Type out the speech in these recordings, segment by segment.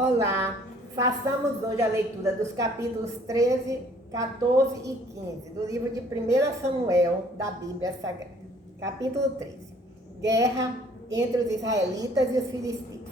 Olá, façamos hoje a leitura dos capítulos 13, 14 e 15 do livro de 1 Samuel da Bíblia Sagrada. Capítulo 13. Guerra entre os israelitas e os filisteus.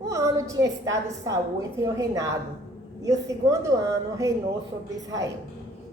Um ano tinha estado Saul em seu reinado, e o segundo ano reinou sobre Israel.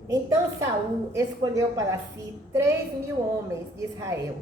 Então Saul escolheu para si 3.000 homens de Israel,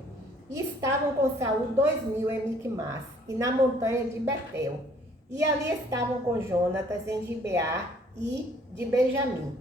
e estavam com Saul 2.000 em Micmas e na montanha de Betel. E ali estavam com Jonatas em Gibeá e de Benjamim.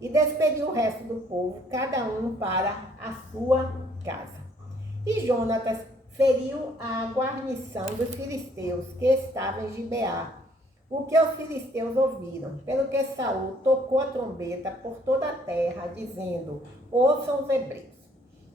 E despediu o resto do povo, cada um para a sua casa. E Jonatas feriu a guarnição dos filisteus que estavam em Gibeá, o que os filisteus ouviram, pelo que Saul tocou a trombeta por toda a terra, dizendo: ouçam os hebreus.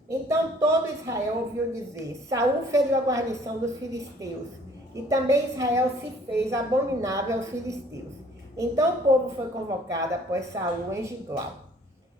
Então todo Israel ouviu dizer: Saul feriu a guarnição dos filisteus, e também Israel se fez abominável aos filisteus. Então o povo foi convocado após Saul em Gilgal.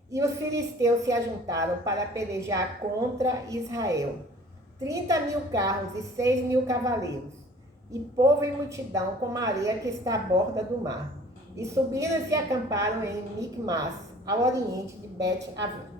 E os filisteus se ajuntaram para pelejar contra Israel. 30.000 carros e 6.000 cavaleiros, e povo e multidão como a areia que está à borda do mar. E subiram e se acamparam em Micmas, ao oriente de Bet-Aven.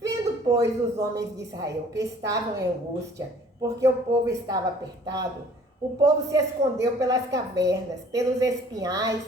Vendo, pois, os homens de Israel que estavam em angústia, porque o povo estava apertado, o povo se escondeu pelas cavernas, pelos espinhais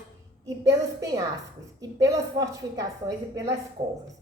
e pelos penhascos, e pelas fortificações e pelas covas.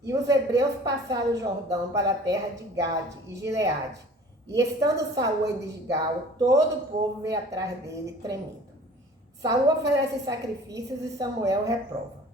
E os hebreus passaram o Jordão para a terra de Gade e Gileade. E estando Saul em Gilgal, todo o povo veio atrás dele, tremendo. Saul oferece sacrifícios e Samuel reprova.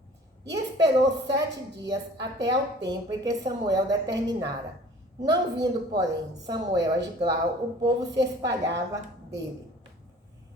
E esperou 7 dias até ao tempo em que Samuel determinara. Não vindo, porém, Samuel a Gilgal, o povo se espalhava dele.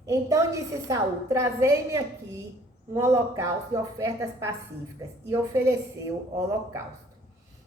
Então disse Saul: trazei-me aqui um holocausto e ofertas pacíficas. E ofereceu o holocausto.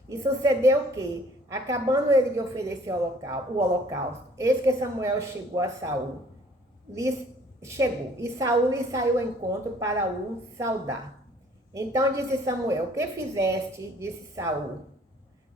E sucedeu que, acabando ele de oferecer o holocausto, eis que Samuel chegou a Saul. E Saul lhe saiu ao encontro para o saudar. Então disse Samuel: que fizeste? Disse Saul: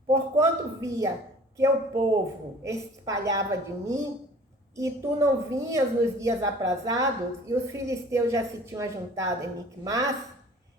porquanto via que o povo espalhava de mim, e tu não vinhas nos dias aprazados, e os filisteus já se tinham ajuntado em Micmas,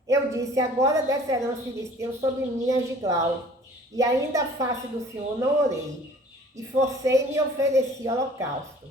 eu disse: agora descerão os filisteus sobre mim a Gilgal, e ainda a face do Senhor não orei, e forcei-me e ofereci holocausto.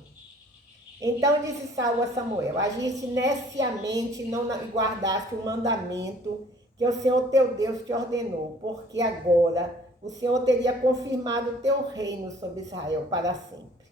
Então disse Saul a Samuel: agiste neciamente e não guardaste o mandamento que o Senhor teu Deus te ordenou, porque agora o Senhor teria confirmado o teu reino sobre Israel para sempre.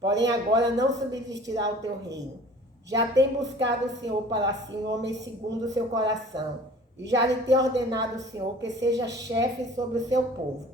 Porém agora não subsistirá o teu reino. Já tem buscado o Senhor para si um homem segundo o seu coração, e já lhe tem ordenado o Senhor que seja chefe sobre o seu povo,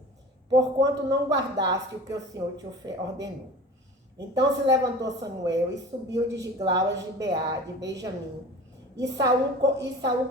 porquanto não guardaste o que o Senhor te ordenou. Então se levantou Samuel e subiu de Gilgal a Gibeá de Benjamim. E Saul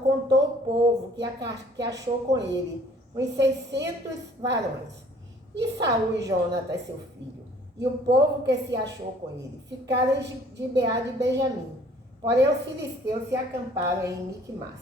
contou o povo que achou com ele, uns 600 varões. E Saul e Jonatas, seu filho, e o povo que se achou com ele, ficaram em Gibeá de Benjamim. Porém os filisteus se acamparam em Micmas.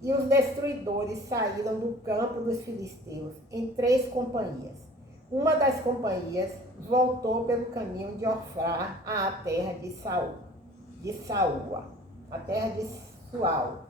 E os destruidores saíram do campo dos filisteus em 3 companhias. Uma das companhias voltou pelo caminho de Ofrá à terra de Saul, a terra de Sual.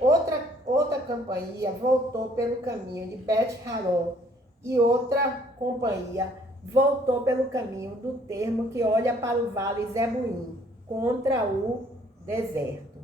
Outra companhia voltou pelo caminho de Bet-Haron, e outra companhia voltou pelo caminho do termo que olha para o vale Zebuim, contra o deserto.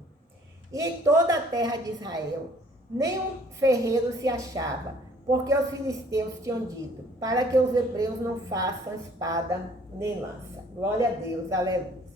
E em toda a terra de Israel, nenhum ferreiro se achava, porque os filisteus tinham dito: para que os hebreus não façam espada nem lança. Glória a Deus, aleluia.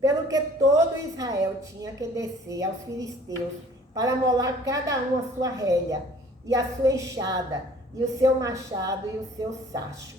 Pelo que todo Israel tinha que descer aos filisteus para molar cada um a sua relha, e a sua enxada, e o seu machado e o seu sacho.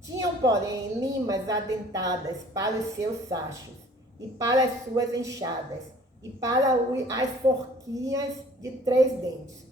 Tinham, porém, limas adentadas para os seus sachos, e para as suas enxadas, e para as forquinhas de 3 dentes,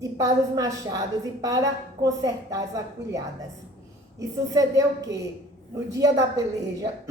e para os machados, e para consertar as acolhadas. E sucedeu que, no dia da peleja,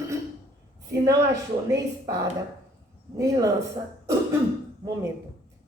se não achou nem espada, nem lança,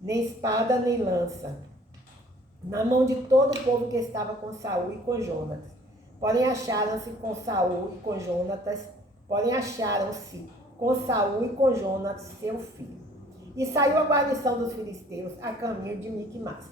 nem espada, nem lança, na mão de todo o povo que estava com Saul e com Jonatas. Porém acharam-se com Saul e com Jonatas, porém acharam-se com Saul e com Jonatas, seu filho. E saiu a guarnição dos filisteus a caminho de Miquimás.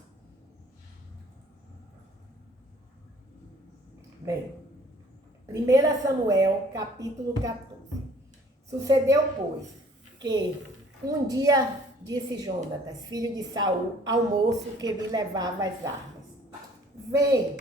Bem, 1 Samuel, capítulo 14. Sucedeu, pois, que um dia disse Jonatas, filho de Saul, ao moço que lhe levava as armas: Vem,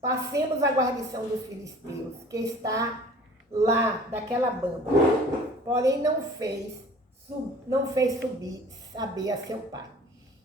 passemos a guarnição dos filisteus, que está lá daquela banda. Porém não fez subir saber a seu pai.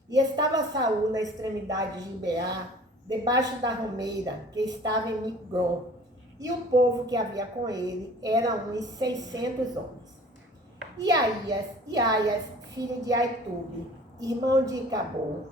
E estava Saul na extremidade de Gibeá, debaixo da romeira que estava em Migron, e o povo que havia com ele era uns 600 homens. E Aias, filho de Aitube, irmão de Icabô,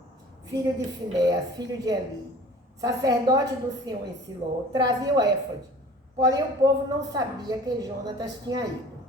filho de Finéas, filho de Eli, sacerdote do Senhor em Siló, trazia o éfode. Porém o povo não sabia que Jonatas tinha ido.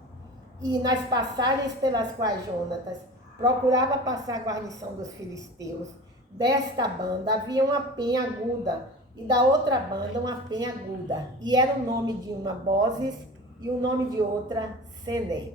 E nas passagens pelas quais Jonatas procurava passar a guarnição dos filisteus, desta banda havia uma penha aguda, e da outra banda uma penha aguda, e era o nome de uma Bozes e o nome de outra Sené.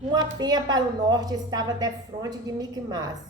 Uma penha para o norte estava defronte de Miquimás,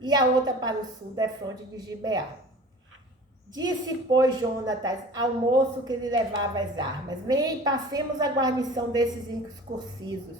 e a outra para o sul defronte de Gibeá. Disse, pois, Jonatas ao moço que lhe levava as armas: Vem, passemos a guarnição desses incircuncisos.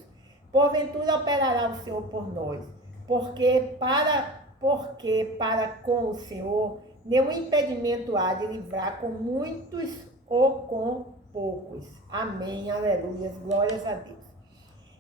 Porventura operará o Senhor por nós, porque para com o Senhor nenhum impedimento há de livrar com muitos ou com poucos. Amém, aleluia, glórias a Deus.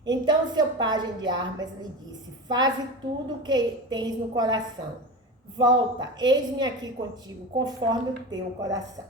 Então seu pajem de armas lhe disse: Faze tudo o que tens no coração. Volta, eis-me aqui contigo, conforme o teu coração.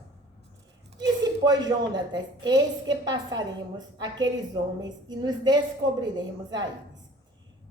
Disse, pois, Jonatas: Eis que passaremos aqueles homens e nos descobriremos a eles.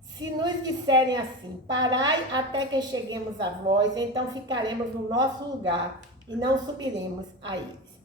Se nos disserem assim: Parai até que cheguemos a vós, então ficaremos no nosso lugar e não subiremos a eles.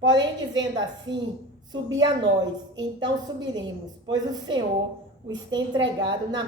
Porém, dizendo assim: Subi a nós, então subiremos, pois o Senhor os tem entregado na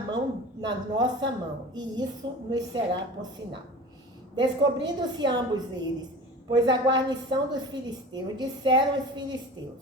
nossa mão, e isso nos será por sinal. Descobrindo-se ambos eles, pois a guarnição dos filisteus, disseram os filisteus: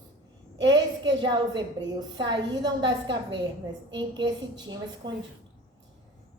Eis que já os hebreus saíram das cavernas em que se tinham escondido.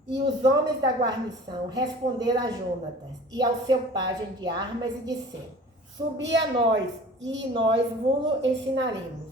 E os homens da guarnição responderam a Jonatas e ao seu pajem de armas e disseram: Subi a nós, e nós vos ensinaremos.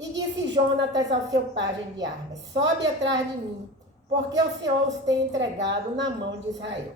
E disse Jonatas ao seu pajem de armas: Sobe atrás de mim, porque o Senhor os tem entregado na mão de Israel.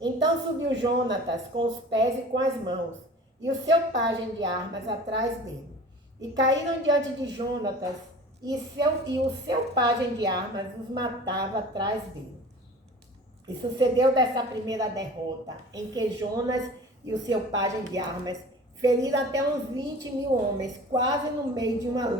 Então subiu Jonatas com os pés e com as mãos, e o seu pajem de armas atrás dele. E caíram diante de Jonatas, e o seu pajem de armas os matava atrás dele. E sucedeu dessa primeira derrota, em que Jonas e o seu pajem de armas feriram até uns 20.000 homens, quase no meio de uma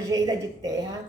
geira de terra,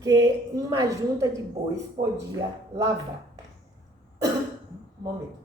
que uma junta de bois podia lavrar. Momento.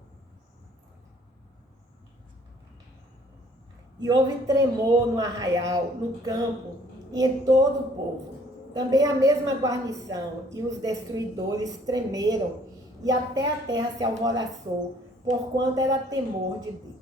E houve tremor no arraial, no campo e em todo o povo. Também a mesma guarnição e os destruidores tremeram, e até a terra se alvoroçou, porquanto era temor de Deus.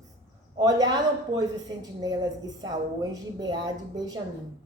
Olharam, pois, os sentinelas de Saul em Gibeá de Benjamim,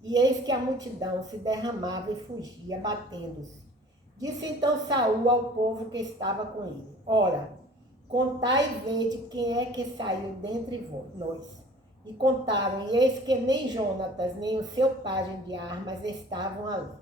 e eis que a multidão se derramava e fugia, batendo-se. Disse então Saul ao povo que estava com ele: Ora, contai e vede quem é que saiu dentre nós. E contaram, e eis que nem Jonatas, nem o seu pajem de armas estavam ali.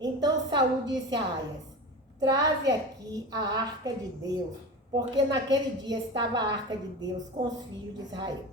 Então Saul disse a Aias: Traze aqui a arca de Deus, porque naquele dia estava a arca de Deus com os filhos de Israel.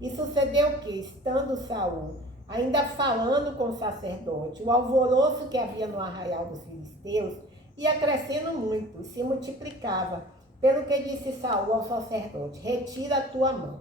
E sucedeu que, estando Saul ainda falando com o sacerdote, o alvoroço que havia no arraial dos filisteus ia crescendo muito e se multiplicava, pelo que disse Saul ao sacerdote: Retira a tua mão.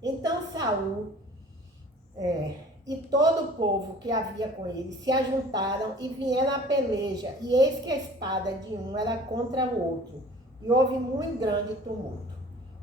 Então Saul e todo o povo que havia com ele se ajuntaram e vieram à peleja, e eis que a espada de um era contra o outro, e houve muito grande tumulto.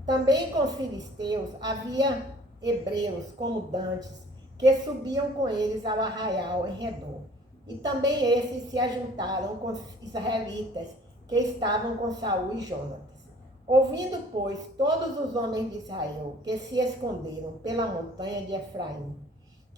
Também com os filisteus havia hebreus, como dantes, que subiam com eles ao arraial em redor. E também esses se ajuntaram com os israelitas, que estavam com Saul e Jonatas. Ouvindo, pois, todos os homens de Israel que se esconderam pela montanha de Efraim,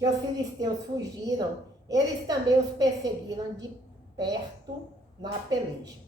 que os filisteus fugiram, eles também os perseguiram de perto na peleja.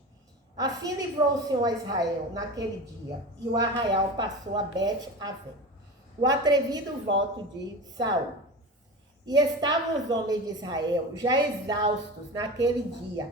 Assim livrou o Senhor a Israel naquele dia, e o arraial passou a Bet-Aven, o atrevido voto de Saul. E estavam os homens de Israel já exaustos naquele dia,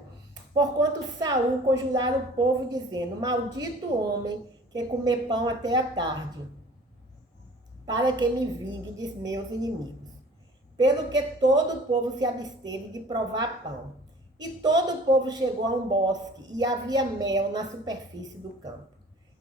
porquanto Saul conjurara o povo, dizendo: maldito o homem que comer pão até a tarde, para que me vingue dos meus inimigos. Pelo que todo o povo se absteve de provar pão. E todo o povo chegou a um bosque, e havia mel na superfície do campo.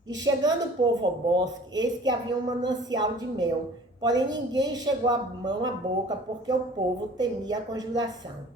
E chegando o povo ao bosque, eis que havia um manancial de mel, porém ninguém chegou a mão à boca, porque o povo temia a conjuração.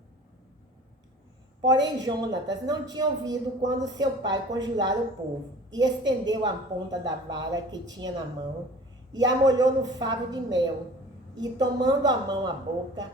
Porém Jonatas não tinha ouvido quando seu pai conjurara o povo, e estendeu a ponta da vara que tinha na mão, e a molhou no favo de mel, e tomando a mão à boca,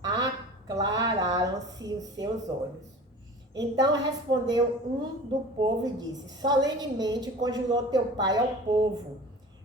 aclararam-se os seus olhos. Então respondeu um do povo e disse: solenemente conjurou teu pai ao povo,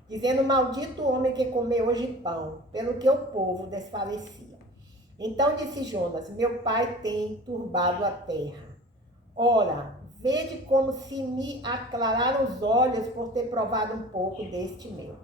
dizendo: maldito o homem que comeu hoje pão, pelo que o povo desfalecia. Então disse Jonas: meu pai tem turbado a terra. Ora, vede como se me aclararam os olhos por ter provado um pouco deste mel.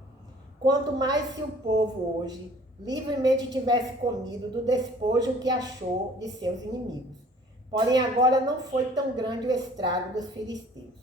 Quanto mais se o povo hoje livremente tivesse comido do despojo que achou de seus inimigos. Porém agora não foi tão grande o estrago dos filisteus.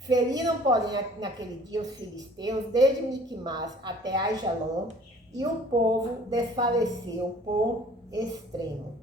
Feriram, porém, naquele dia os filisteus, desde Miquimás até Aijalon, e o povo desfaleceu por extremo.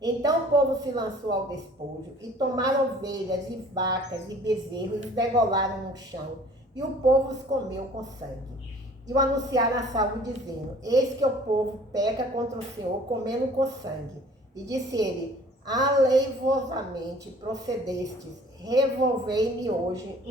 Então o povo se lançou ao despojo, e tomaram ovelhas e vacas e bezerros, e degolaram no chão, e o povo os comeu com sangue. E o anunciaram a Saul, dizendo: eis que o povo peca contra o Senhor, comendo com sangue. E disse ele: aleivosamente procedestes, revolvei-me hoje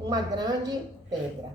uma grande pedra.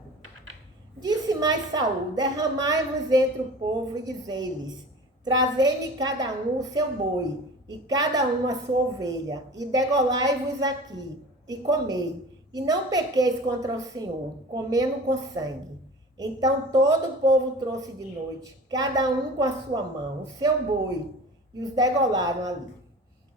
Disse mais Saul: derramai-vos entre o povo e dizei-lhes: trazei-me cada um o seu boi, e cada um a sua ovelha, e degolai-vos aqui, e comei, e não pequeis contra o Senhor, comendo com sangue. Então todo o povo trouxe de noite, cada um com a sua mão, o seu boi, e os degolaram ali.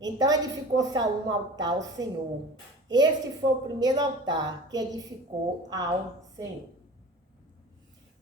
Então edificou Saul um altar ao Senhor. Este foi o primeiro altar que edificou ao Senhor.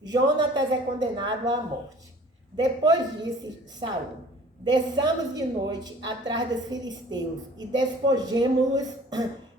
Jonatas é condenado à morte. Depois disse Saul: desçamos de noite atrás dos filisteus e despojemo-los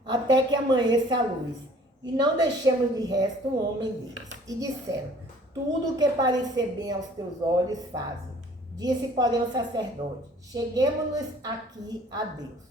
até que amanheça a luz. E não deixemos de resto um homem deles. E disseram: tudo o que parecer bem aos teus olhos fazem. Disse, porém, o sacerdote: cheguemo-nos aqui a Deus.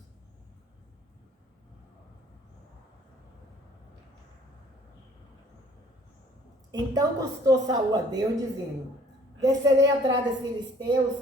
Então consultou Saul a Deus, dizendo: descerei atrás dos filisteus,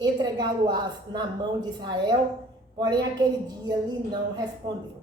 entregá-lo-ás na mão de Israel. Porém aquele dia lhe não respondeu.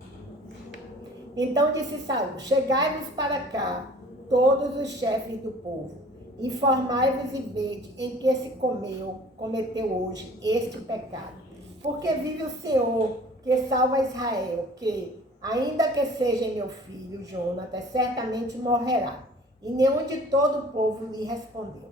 Então disse Saul: chegai-vos para cá, todos os chefes do povo, informai-vos e vede em que se cometeu hoje este pecado. Porque vive o Senhor, que salva Israel, que, ainda que seja meu filho, Jonatas, certamente morrerá. E nenhum de todo o povo lhe respondeu.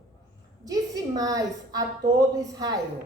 Disse mais a todo Israel: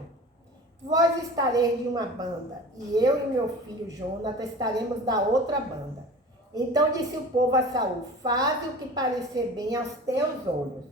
vós estareis de uma banda, e eu e meu filho Jonatas estaremos da outra banda. Então disse o povo a Saul: faze o que parecer bem aos teus olhos.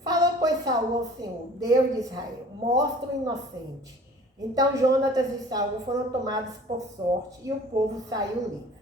Falou, pois, Saul ao Senhor, Deus de Israel: mostra o inocente. Então Jonatas e Saul foram tomados por sorte, e o povo saiu livre.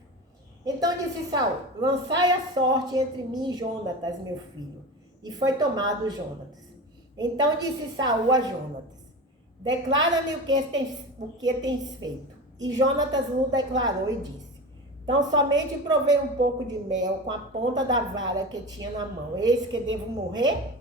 Então disse Saul: lançai a sorte entre mim e Jonatas, meu filho. E foi tomado Jonatas. Então disse Saul a Jonatas: declara-me o que tens feito. E Jonatas o declarou e disse: então somente provei um pouco de mel com a ponta da vara que tinha na mão. Eis que devo morrer?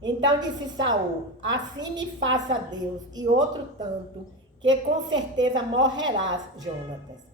Então disse Saul: assim me faça Deus, e outro tanto, que com certeza morrerás, Jonatas.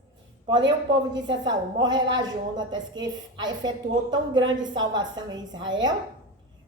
Porém o povo disse a Saul: morrerá Jonatas, que efetuou tão grande salvação em Israel?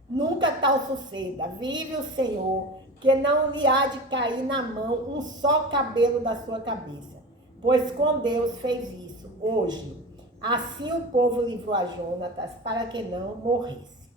Nunca tal suceda. Vive o Senhor, que não lhe há de cair na mão um só cabelo da sua cabeça. Pois com Deus fez isso hoje. Assim o povo livrou a Jonatas para que não morresse.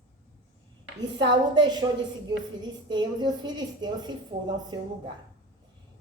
E Saul deixou de seguir os filisteus, e os filisteus se foram ao seu lugar.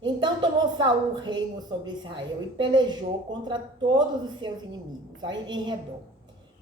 Então tomou Saul o reino sobre Israel e pelejou contra todos os seus inimigos em redor,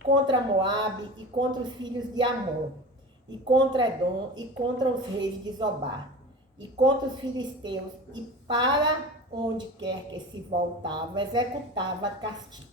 contra Moabe e contra os filhos de Amon, e contra Edom e contra os reis de Zobar, e contra os filisteus, e para onde quer que se voltava, executava castigos.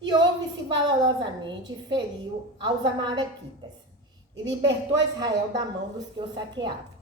E houve-se valorosamente e feriu aos amalequitas, e libertou Israel da mão dos que o saqueavam.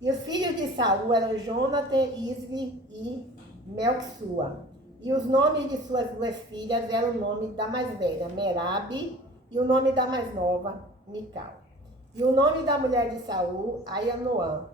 E os filhos de Saul eram Jonatã, Isvi e Melquisua. E os nomes de suas duas filhas eram o nome da mais velha, Merabe, e o nome da mais nova, Mical. E o nome da mulher de Saul, Aionoã,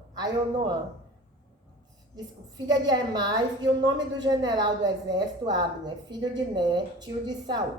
filha de Aimás, e o nome do general do exército, Abner, filho de Ner, tio de Saul.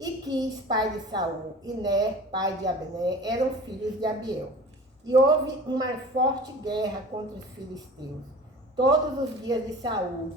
E Quis, pai de Saul, e Ner, pai de Abner, eram filhos de Abiel. E houve uma forte guerra contra os filisteus, todos os dias de Saul,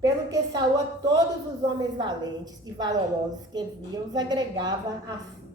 pelo que Saul a todos os homens valentes e valorosos que viam os agregava assim.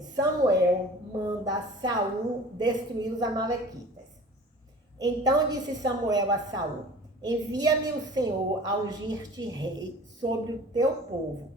Samuel manda Saul destruir os amalequitas. Então disse Samuel a Saul: envia-me o Senhor a ungir-te rei sobre o teu povo.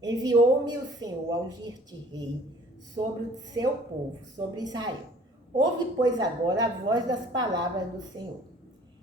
Enviou-me o Senhor a ungir-te rei sobre o seu povo, sobre Israel. Ouve, pois, agora a voz das palavras do Senhor.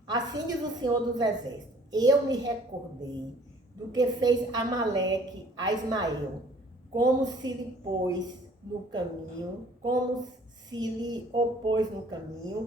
Assim diz o Senhor dos Exércitos: eu me recordei do que fez Amaleque a Ismael, como se lhe opôs no caminho,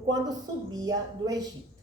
quando subia do Egito.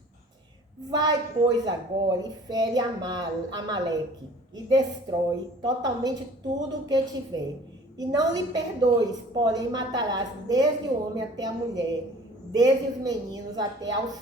Vai, pois, agora e fere Amaleque, e destrói totalmente tudo o que tiver. E não lhe perdoes, porém matarás desde o homem até a mulher, desde os meninos até aos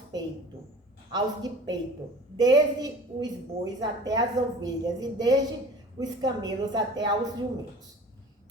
de peito, desde os bois até as ovelhas, e desde os camelos até aos jumentos.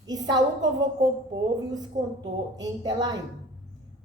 E Saul convocou o povo e os contou em Telaim,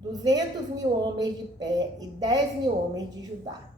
200.000 homens de pé e 10.000 homens de Judá.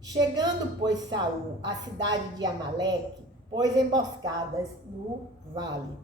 Chegando, pois, Saul à cidade de Amaleque, pôs emboscadas no vale.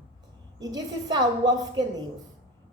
E disse Saul aos queneus: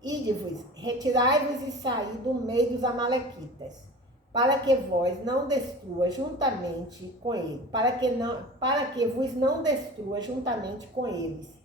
ide-vos, retirai-vos e saí do meio dos amalequitas, para que vos não destrua juntamente com eles, para que vos não destrua juntamente com eles,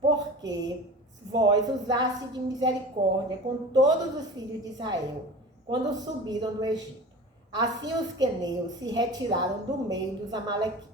porque vós usaste de misericórdia com todos os filhos de Israel, quando subiram do Egito. Assim os queneus se retiraram do meio dos amalequitas.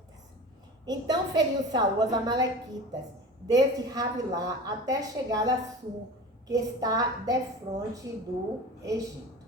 Então feriu Saul os amalequitas, desde Ravilá até chegar a Sul, que está defronte do Egito.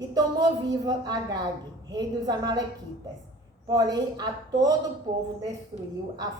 E tomou viva Agag, rei dos amalequitas. Porém, a todo o povo destruiu a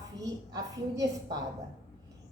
fio de espada.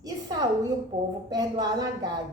E Saul e o povo perdoaram Agag,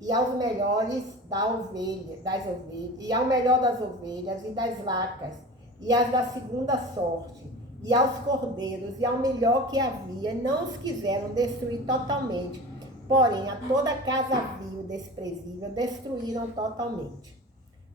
e aos melhores das ovelhas, e ao melhor das ovelhas e das vacas, e as da segunda sorte, e aos cordeiros, e ao melhor que havia, não os quiseram destruir totalmente. Porém, a toda casa vil, desprezível, destruíram totalmente.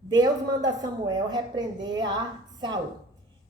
Deus manda Samuel repreender a Saul.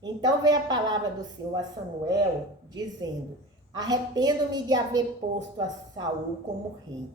Então veio a palavra do Senhor a Samuel, dizendo: arrependo-me de haver posto a Saul como rei,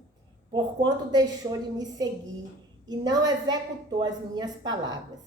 porquanto deixou de me seguir e não executou as minhas palavras.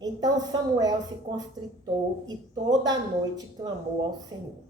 Então Samuel se constritou e toda a noite clamou ao Senhor.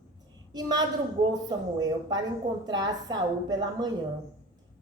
E madrugou Samuel para encontrar Saul pela manhã.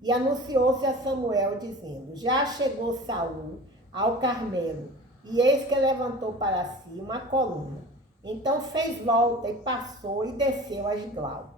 E anunciou-se a Samuel, dizendo: já chegou Saul ao Carmelo, e eis que levantou para si uma coluna. Então fez volta e passou e desceu a Gilgal.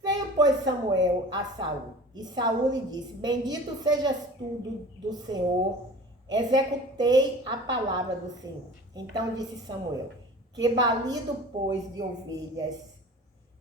Veio, pois, Samuel a Saul, e Saul lhe disse: bendito sejas tu do Senhor, executei a palavra do Senhor. Então disse Samuel: que balido, pois, de ovelhas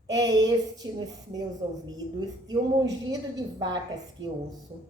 é este nos meus ouvidos, e o mugido de vacas que ouço?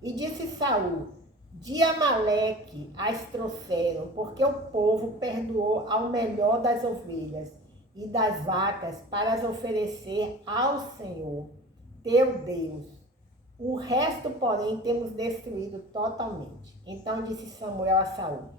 E disse Saul: de Amaleque as trouxeram, porque o povo perdoou ao melhor das ovelhas e das vacas para as oferecer ao Senhor, teu Deus. O resto, porém, temos destruído totalmente. Então disse Samuel a Saul: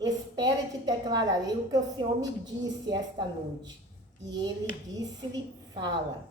espere e te declararei o que o Senhor me disse esta noite. E ele disse-lhe: fala.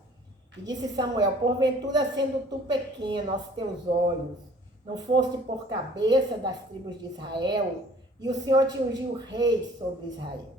E disse Samuel: porventura, sendo tu pequeno aos teus olhos, não foste por cabeça das tribos de Israel, e o Senhor te ungiu rei sobre Israel.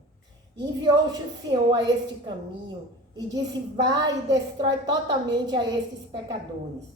E enviou-te o Senhor a este caminho, e disse: vai e destrói totalmente a estes pecadores,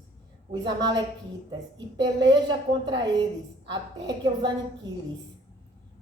os amalequitas, e peleja contra eles, até que os aniquiles.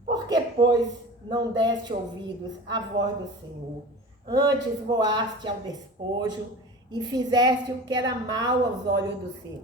Por que, pois, não deste ouvidos à voz do Senhor? Antes voaste ao despojo, e fizeste o que era mal aos olhos do Senhor.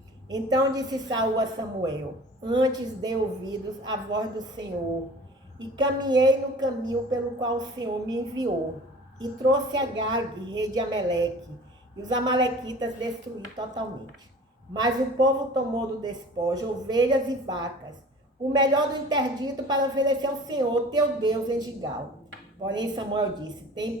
Então disse Saul a Samuel: antes dei ouvidos à voz do Senhor, e caminhei no caminho pelo qual o Senhor me enviou, e trouxe Agag, rei de Amaleque, e os amalequitas destruí totalmente. Mas o povo tomou do despojo ovelhas e vacas, o melhor do interdito, para oferecer ao Senhor, teu Deus, em Gigal. Porém Samuel disse: tem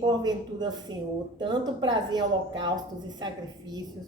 porventura o Senhor tanto prazer em holocaustos e sacrifícios,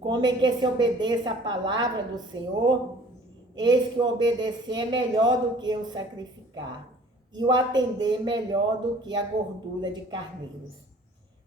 como em que se obedeça a palavra do Senhor? Eis que o obedecer é melhor do que o sacrificar, e o atender melhor do que a gordura de carneiros.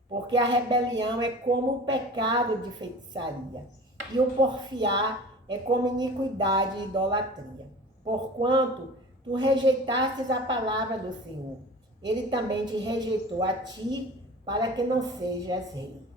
Porque a rebelião é como o pecado de feitiçaria, e o porfiar é como iniquidade e idolatria. Porquanto tu rejeitastes a palavra do Senhor, ele também te rejeitou a ti, para que não sejas rei.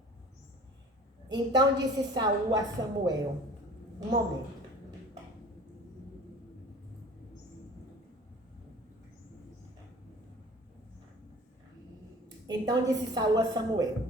Então disse Saul a Samuel: um momento. Então disse Saul a Samuel: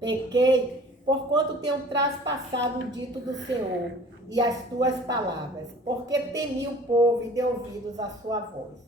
pequei, porquanto tenho traspassado o dito do Senhor e as tuas palavras, porque temi o povo e dei ouvidos à sua voz.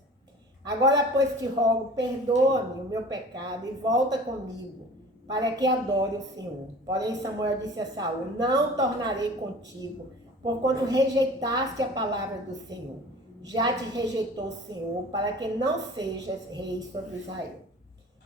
Agora, pois, te rogo, perdoa-me o meu pecado e volta comigo, para que adore o Senhor. Porém Samuel disse a Saul: não tornarei contigo, porquanto rejeitaste a palavra do Senhor. Já te rejeitou o Senhor, para que não sejas rei sobre Israel.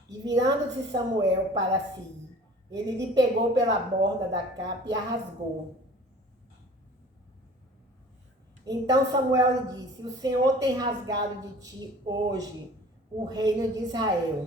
E virando-se Samuel para si, ele lhe pegou pela borda da capa e a rasgou. Então Samuel lhe disse: o Senhor tem rasgado de ti hoje o reino de Israel,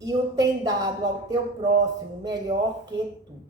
e o tem dado ao teu próximo melhor que tu.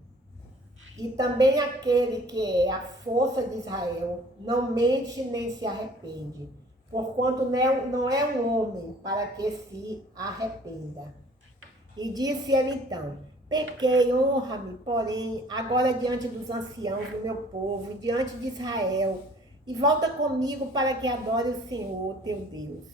E também aquele que é a força de Israel não mente nem se arrepende, porquanto não é um homem para que se arrependa. E disse ele então: pequei, honra-me, porém, agora diante dos anciãos do meu povo e diante de Israel, e volta comigo para que adore o Senhor, teu Deus.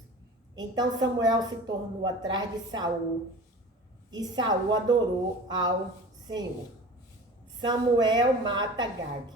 Então Samuel se tornou atrás de Saul, e Saul adorou ao Senhor. Samuel mata Agag.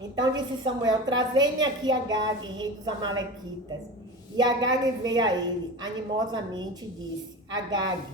Então disse Samuel: trazei-me aqui Agag, rei dos amalequitas. E Agag veio a ele, animosamente, e disse: Agag,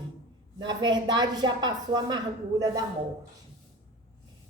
na verdade já passou a amargura da morte.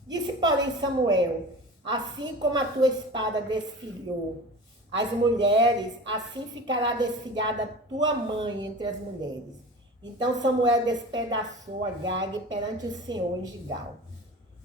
Disse, porém, Samuel: assim como a tua espada desfilhou as mulheres, assim ficará desfilhada tua mãe entre as mulheres. Então Samuel despedaçou Agag perante o Senhor em Gigal.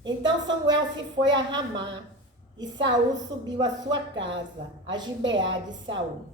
Então Samuel se foi a Ramá, e Saul subiu à sua casa, a Gibeá de Saul.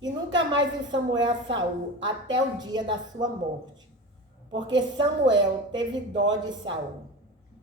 E nunca mais viu Samuel a Saul, até o dia da sua morte. Porque Samuel teve dó de Saul,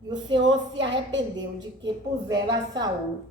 e o Senhor se arrependeu de que pusera a Saul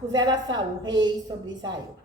pusera a Saul rei sobre Israel.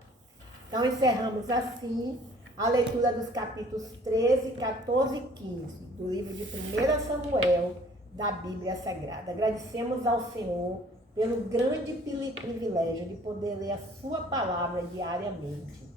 Então encerramos assim a leitura dos capítulos 13, 14 e 15 do livro de 1 Samuel da Bíblia Sagrada. Agradecemos ao Senhor pelo grande privilégio de poder ler a sua palavra diariamente.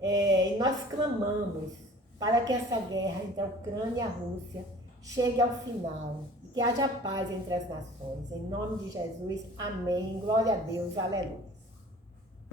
E nós clamamos para que essa guerra entre a Ucrânia e a Rússia chegue ao final e que haja paz entre as nações. Em nome de Jesus, amém. Glória a Deus, aleluia.